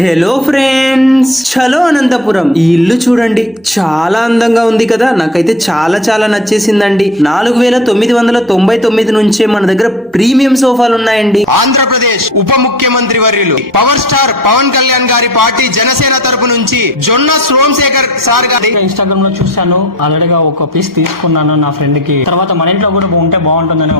Hello friends, చలో అనంతపురం. ఈ ఇల్లు చూడండి, చాలా అందంగా ఉంది కదా. నాకైతే చాలా చాలా నచ్చేసిందండి. 4999 నుంచే మన దగ్గర ప్రీమియం సోఫాలు ఉన్నాయండి. ఆంధ్రప్రదేశ్ ఉప ముఖ్యమంత్రి వర్యులు పవర్ స్టార్ పవన్ కళ్యాణ్ గారి పార్టీ జనసేన తరపు నుంచి జొన్న సోమశేఖర్ సార్ గారి ఇన్స్టాగ్రామ్ లో చూసాను. ఆల్రెడీగా ఒక పీస్ తీసుకున్నాను నా ఫ్రెండ్ కి. తర్వాత మన ఇంట్లో కూడా ఉంటే బాగుంటుందనే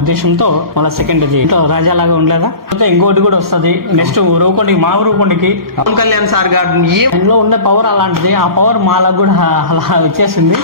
ఉద్దేశంతో మళ్ళీ సెకండ్ ఇంట్లో రాజాలాగా ఉండలేదా. ఇంకోటి కూడా వస్తుంది నెక్స్ట్ రూపొండికి, మా రూపొండికి పవన్ కళ్యాణ్ సార్ గారిని ఇంట్లో ఉన్న పవర్ అలాంటిది. ఆ పవర్ మాలకు కూడా అలా వచ్చేసింది.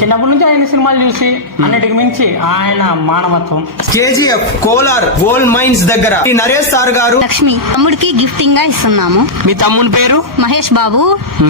చిన్నప్పటి నుంచి ఆయన సినిమాలు చూసి అన్నిటికి మించి ఆయన మానవత్వం. కేజీఎఫ్ కోలార్ గోల్డ్ మైన్స్ దగ్గర ఈ నరేష్ సార్ గారు లక్ష్మి తమ్ముడికి గిఫ్టింగ్ గా ఇస్తున్నాము. మీ తమ్ముని పేరు Mahesh Babu,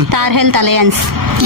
star health alliance.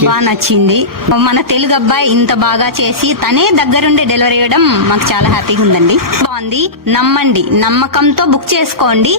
బాగా నచ్చింది. మన తెలుగు అబ్బాయి ఇంత బాగా చేసి తనే దగ్గరుండి డెలివరీ ఇవ్వడం మాకు చాలా హ్యాపీగా ఉందండి. బాగుంది, నమ్మండి, నమ్మకంతో బుక్ చేసుకోండి,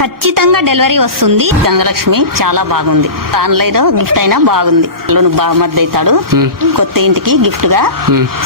ఖచ్చితంగా డెలివరీ వస్తుంది. గంగలక్ష్మి చాలా బాగుంది. ఆన్లైన్ గిఫ్ట్ అయినా బాగుంది. లోను బామర్ది అవుతాడు. కొత్త ఇంటికి గిఫ్ట్ గా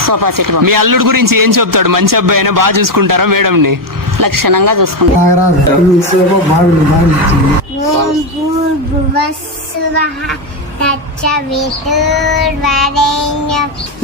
సోఫా సెట్ మీ అల్లుడు గురించి ఏం చెప్తాడు? మంచి అబ్బాయి అయినా బాగా చూసుకుంటారా మేడం ని? లక్షణంగా చూసుకుంటాడు.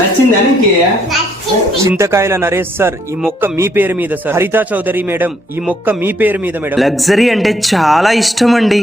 నచ్చిందా నీకు? చింతకాయల నరేష్ సార్, ఈ మొక్క మీ పేరు మీద సార్. హరితా చౌదరి మేడం, ఈ మొక్క మీ పేరు మీద మేడం. లగ్జరీ అంటే చాలా ఇష్టం అండి.